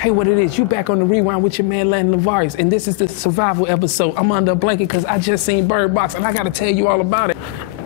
Hey, what it is, you back on the rewind with your man Landon Lavarius, and this is the survival episode. I'm under a blanket because I just seen BirdBox, and I gotta tell you all about it.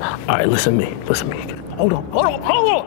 All right, listen to me. Hold on.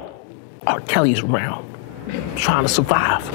R. Kelly's around, trying to survive.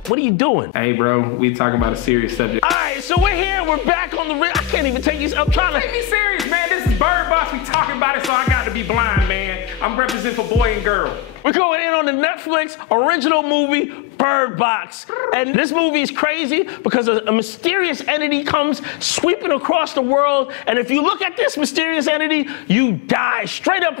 What are you doing? Hey, bro, we talking about a serious subject. All right, so we're here, we're back on the I can't even take you, I'm trying to. Take me serious, man. This is BirdBox, we talking about it, so I got to be blind, man. I'm representing for boy and girl. We're going in on the Netflix original movie, BirdBox. And this movie is crazy because a mysterious entity comes sweeping across the world. And if you look at this mysterious entity, you die straight up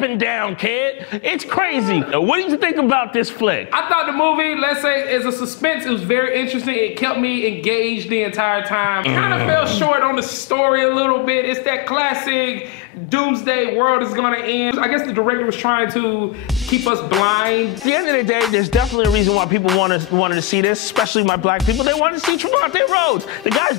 and down, kid. It's crazy. Now, what did you think about this flick? I thought the movie, let's say, is a suspense. It was very interesting. It kept me engaged the entire time. Kind of fell short on the story a little bit. It's that classic doomsday world is gonna end. I guess the director was trying to keep us blind. At the end of the day, there's definitely a reason why people wanted to see this, especially my black people. They wanted to see Trevante Rhodes. The guy's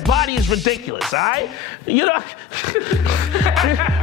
body is ridiculous, all right? You know,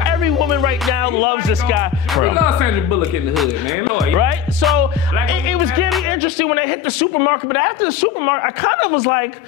every woman right now loves this guy. We love Sandra Bullock in the hood, man. Lord, right? So it was getting interesting when they hit the supermarket, but after the supermarket, I kind of was like,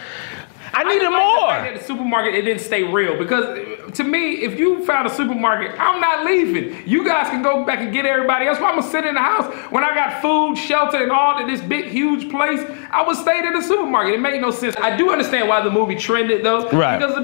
I needed more. At the supermarket, it didn't stay real because to me, if you found a supermarket, I'm not leaving. You guys can go back and get everybody else. Why I'm gonna sit in the house when I got food, shelter, and all in this big, huge place? I would stay in the supermarket. It made no sense. I do understand why the movie trended though, right? Because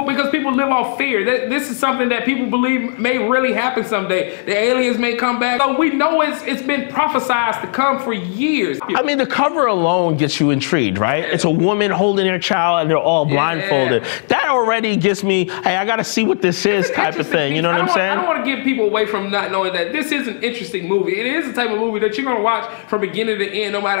people live off fear. This is something that people believe may really happen someday. The aliens may come back. So we know it's been prophesized to come for years. I mean, the cover alone gets you intrigued, right? It's a woman holding her child and they're all blindfolded. That already gets me, hey, I gotta see what this is type of thing. You know what I'm saying? I don't want to get people away from not knowing that this is an interesting movie. It is the type of movie that you're gonna watch from beginning to end, no matter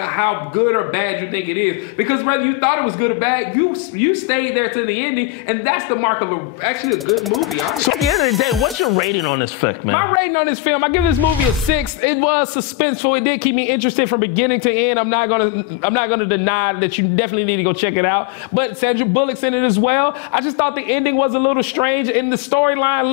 how good or bad you think it is. Because whether you thought it was good or bad, you stayed there to the ending, and that's the mark of actually a good movie. Honestly. So at the end of the day, what's your rating on this flick, man? My rating on this film, I give this movie a 6. It was suspenseful. It did keep me interested from beginning to end. I'm not gonna deny that you definitely need to go check it out. But Sandra Bullock's in it as well. I just thought the ending was a little strange, and the storyline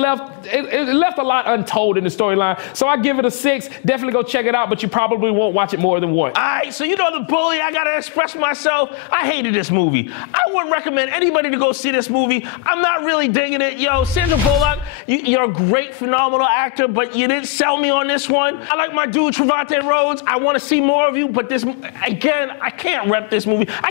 left a lot untold in the storyline. So I give it a 6. Definitely go check it out, but you probably won't watch it more than once. All right, so you know the bully, I gotta express myself. I hated this movie. I wouldn't recommend anybody to go see this movie. I'm not really digging it. Yo, Sandra Bullock, you're a great, phenomenal actor, but you didn't sell me on this one. I like my dude Trevante Rhodes. I want to see more of you, but this, again, I can't rep this movie. I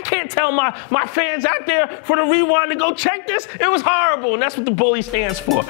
can't tell my fans out there for the rewind to go check this. It was horrible, and that's what the bully stands for.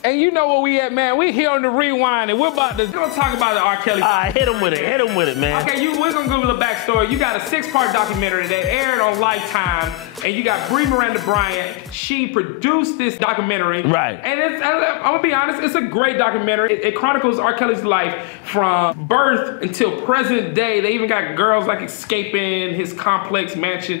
And you know where we at, man. We here on the rewind, and we're gonna talk about the R. Kelly. All right, hit him with it, man. Okay, we're gonna go with the backstory. You got a 6-part documentary that aired on Lifetime, and you got Brie Miranda Bryant. She produced this documentary. Right. And I'm gonna be honest, it's a great documentary. It chronicles R. Kelly's life from birth until present day. They even got girls like escaping his complex mansion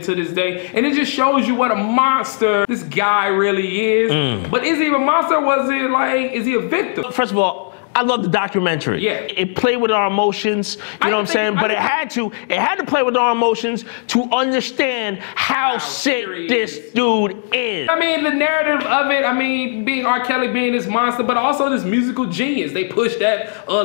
to this day. And it just shows you what a monster this guy really is. But is he a monster, or is he a victim? First of all, I love the documentary. Yeah. It played with our emotions, you know what I'm saying? But it had to play with our emotions to understand how sick this dude is. I mean, the narrative of it, I mean, being R. Kelly being this monster, but also this musical genius. They pushed that a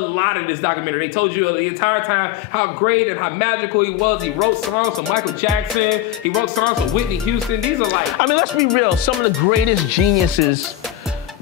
lot in this documentary. They told you the entire time how great and how magical he was. He wrote songs for Michael Jackson. He wrote songs for Whitney Houston. These are like... I mean, let's be real. Some of the greatest geniuses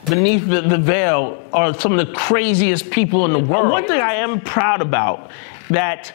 beneath the veil are some of the craziest people in the world. One thing I am proud about, that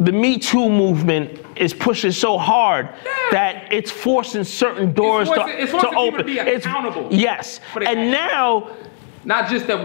the Me Too movement is pushing so hard that it's forcing certain doors to open. To be accountable. Yes, and now, not just the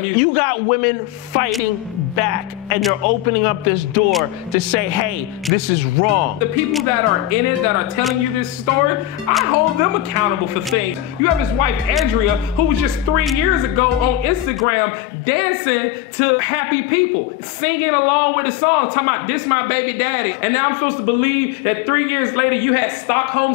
music. You got women fighting back, and they're opening up this door to say, hey, this is wrong. The people that are in it, that are telling you this story, I hold them accountable for things. You have his wife, Andrea, who was just 3 years ago on Instagram dancing to Happy People, singing along with the song, talking about this my baby daddy. And now I'm supposed to believe that 3 years later you had Stockholm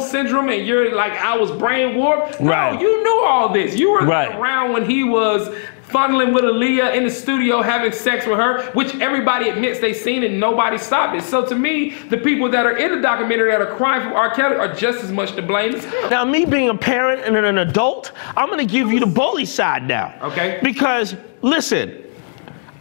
Syndrome and you're like, I was brain warped? Right. No, you knew all this. You were around when he was fondling with Aaliyah in the studio, having sex with her, which everybody admits they seen and nobody stopped it. So to me, the people that are in the documentary that are crying for R. Kelly are just as much to blame as him. Now, me being a parent and an adult, I'm gonna give you the bully side now. Okay. Because, listen,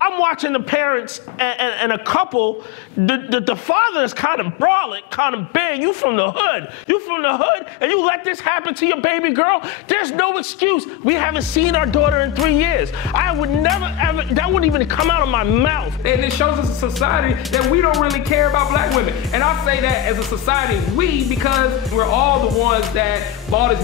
I'm watching the parents and a couple, the father is kind of brolic, kind of big. You from the hood. You from the hood, and you let this happen to your baby girl? There's no excuse. We haven't seen our daughter in 3 years. I would never, ever, that wouldn't even come out of my mouth. And it shows us a society that we don't really care about black women. And I say that as a society, because we're all the ones that bought his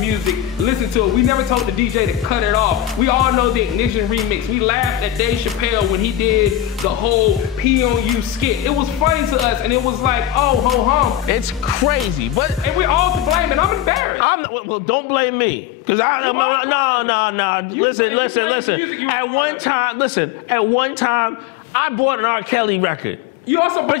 music, listened to it. We never told the DJ to cut it off. We all know the Ignition remix. We laughed at Dave Chappelle when he did the whole P on You skit. It was funny to us, and it was like, oh, ho hum. It's crazy, and we're all to blame, and I'm embarrassed. Well, don't blame me, because no. Listen. At one time, I bought an R. Kelly record. You also, but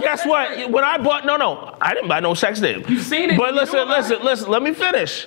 guess what? When I bought, I didn't buy no sex tape. You've seen it. But listen, let me finish.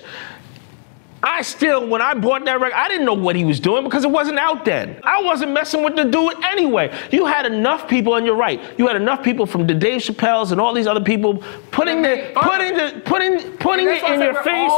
When I bought that record, I didn't know what he was doing because it wasn't out then. I wasn't messing with the dude anyway. You had enough people, and you're right. You had enough people from the Dave Chappelle's and all these other people putting it in your face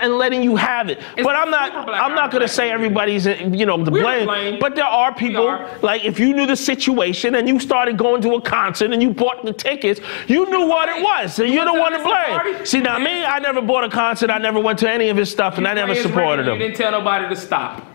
and letting you have it. But I'm not gonna say everybody's to blame. But there are people, like if you knew the situation and you started going to a concert and you bought the tickets, you knew what it was, so you're the one to blame. See, now me, I never bought a concert. I never went to any of his stuff. And I never supported him. You didn't tell nobody to stop.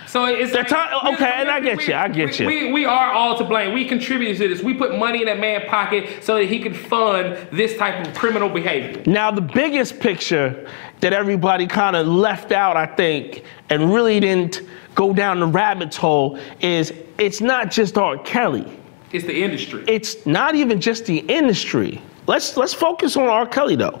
So it's okay, and I get you. We are all to blame. We contributed to this. We put money in that man's pocket so that he could fund this type of criminal behavior. Now, the biggest picture that everybody kind of left out, I think, and really didn't go down the rabbit hole is it's not just R. Kelly. It's the industry. It's not even just the industry. Let's focus on R. Kelly, though.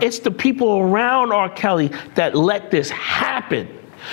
It's the people around R. Kelly that let this happen.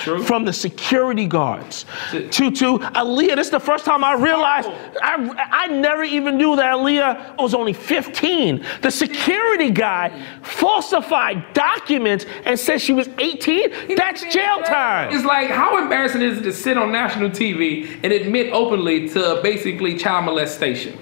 True. From the security guards to Aaliyah. This is the first time I realized, I never even knew that Aaliyah was only 15. The security guy falsified documents and said she was 18. That's jail time. It's like, how embarrassing is it to sit on national TV and admit openly to basically child molestation?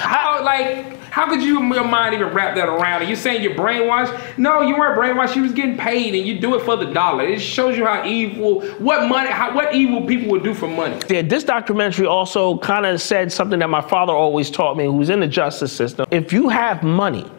How could you in your mind even wrap that around? Are you saying you're brainwashed? No, you weren't brainwashed. You was getting paid, and you do it for the dollar. It shows you how evil, what evil people would do for money. Yeah, this documentary also kind of said something that my father always taught me, who's in the justice system. If you have money,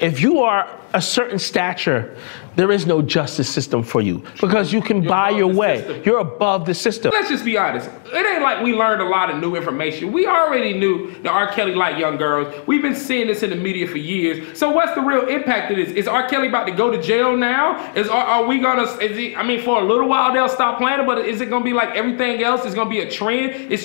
if you are a certain stature, there is no justice system for you because you can buy your way. You're above the system. Let's just be honest. It ain't like we learned a lot of new information. We already knew that R. Kelly liked young girls. We've been seeing this in the media for years. So what's the real impact of this? Is R. Kelly about to go to jail now? Are we gonna, for a little while they'll stop playing it, but is it gonna be like everything else? It's gonna be a trend? It's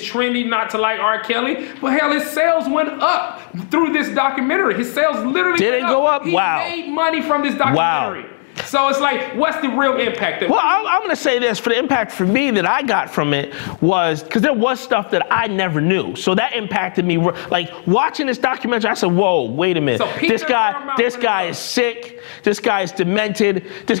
trendy not to like R. Kelly? But hell, his sales went up through this documentary. His sales literally Did it go up? He Wow. made money from this documentary. Wow. So it's like, what's the real impact of it? Well, I'm going to say this. For the impact for me that I got from it was, because there was stuff that I never knew. So that impacted me. Like, watching this documentary, I said, whoa, wait a minute. So this guy is sick. This guy is demented. This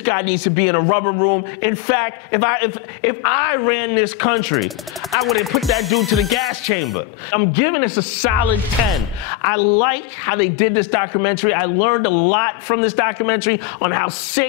guy needs to be in a rubber room. In fact, if I ran this country, I would have put that dude to the gas chamber. I'm giving this a solid 10. I like how they did this documentary. I learned a lot from this documentary on how sick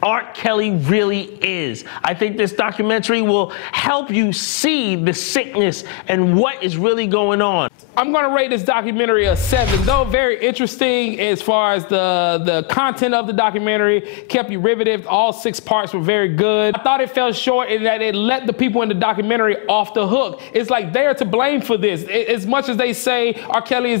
R. Kelly really is. I think this documentary will help you see the sickness and what is really going on. I'm gonna rate this documentary a 7. Though very interesting as far as the content of the documentary, kept you riveted. All 6 parts were very good. I thought it fell short in that it let the people in the documentary off the hook. It's like they're to blame for this. As much as they say R. Kelly is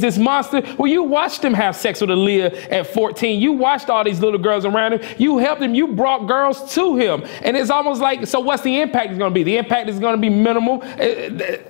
this monster, well, you watched him have sex with Aaliyah at 14. You watched all these little girls around him. You helped him. You brought girls to him. And it's almost like, so what's the impact is gonna be? The impact is gonna be minimal.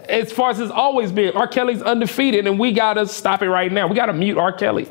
As far as it's always been, R. Kelly's undefeated, and we gotta stop it right now. We gotta mute R. Kelly.